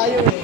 tayo eh.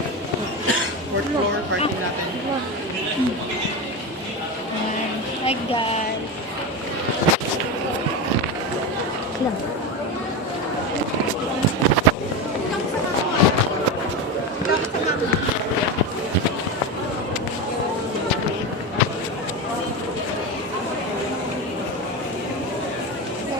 Fourth floor, parking natin. Hi guys. Lang.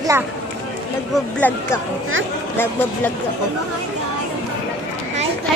La, nagbablog ka. Ha? Nagbablog ako.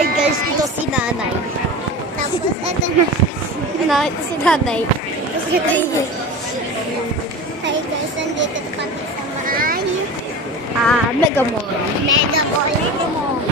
Hi guys, ito si nanay. Tapos ito Ito si nanay. Hi guys, nandito kami sa Maayo. Mega Mall. Mega Mall.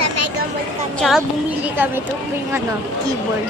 Sa Mega Mall kami. Tsaka bumili kami ito po yung keyboard.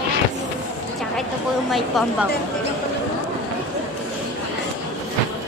Yes. Tsaka ito po yung may pambang.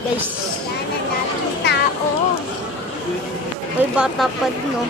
Guys, Yan ang daming tao. may bata pa no.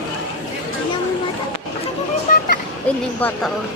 Ano mo bata? Ano mo bata? Ayun yung bata oh.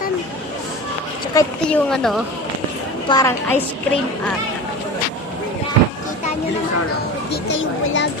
Saan? Tsaka ito yung parang ice cream Kita nyo naman di kayo vlog.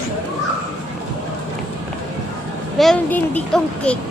Meron din ditong cake.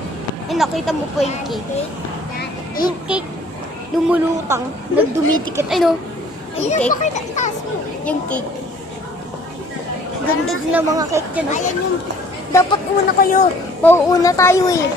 Nakita mo po yung cake. Yung cake, lumulutang, nagdumidikit. Yung cake. Ayun, bakit itaas mo? Yung cake. Ganda din ng mga cake dyan. Ayan yung... Dapat una kayo. Mauuna tayo eh.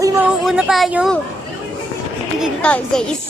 Uy, mauuna tayo. Hindi din tayo guys.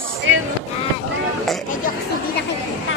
Medyo kasi di nakikita.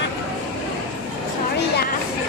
Sorry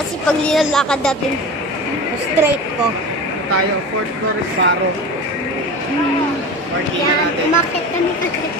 Kasi pag nilalakad natin, straight ko. Tayo, fourth floor is Baro. Parking na Yan, natin. umakit kami agad.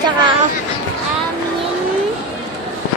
Tsaka,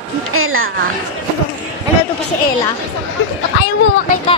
Yung Ella. Ano to po si Ella? Ba't ayaw mo makita?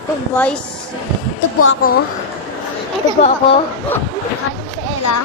Ito guys. Ito po ako. Ito po ako. Ito si Ella.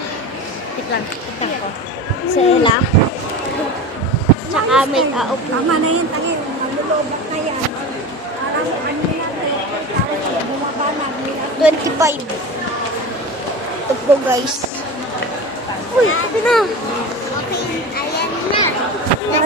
Wait lang. Ko. Si Ella. Tsaka may tao po. Tama na yan, tali. Nagulobak na yan. Parang ano natin. Tapos bumaba na. 25. Ito po guys. Uy, ito na. Okay, ayan na.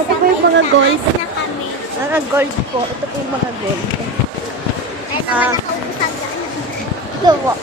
Ito po yung mga gold. Na kami. Mga gold po. Ito po yung mga gold. May naman nakaubos ang gano'n. Ito po.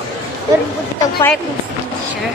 Meron po ditong fireplace feature.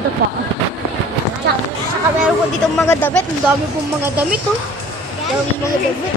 Ito po. Saka meron po ditong mga damit. Ang dami pong mga damit oh. Ang dami mga damit.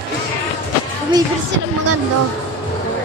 Bumibili silang mga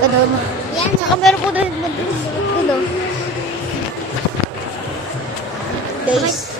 ganun. Yan, Saka meron po din mga guys,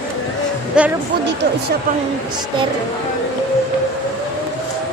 meron po dito isa pang stair.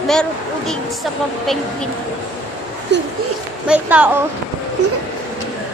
Meron po dito isa pang penguin. May tao.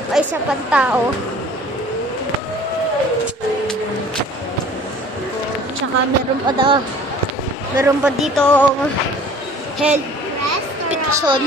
May isa pang tao. Tsaka meron pa dito health fiction.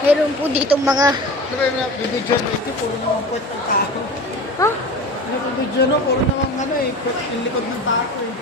Meron po dito mga Ito ba yung video na ito? Puro naman puwet ng tao. ha? Yung video na, puro naman puwet yung likod ng tao eh.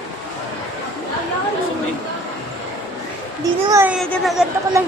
Hindi naman, ganito ko lang.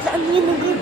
Saan yun nagin?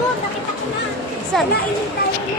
oh, nakita ko na. Saan? Nainin tayo mo.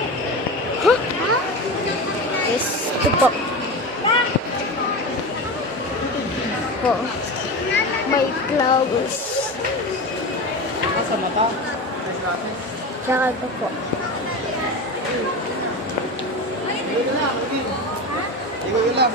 Ha? Ha? Yes, ito po. Po. May flowers. Sa mata. Tsaka ito po. Ikot ka lang, ikot ka lang.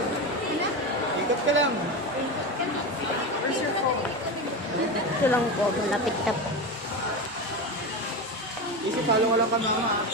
Ikot ka lang. Ito lang po, malapit na po. Easy, follow ka lang kami mama.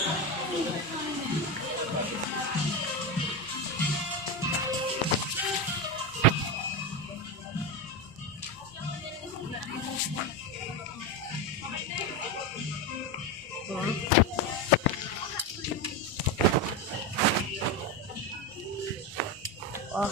Oh.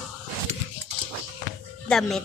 Damit.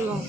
Oh.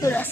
Tulas.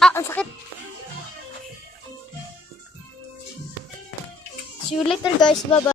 Ah, ang sakit. See you later guys. Bye-bye.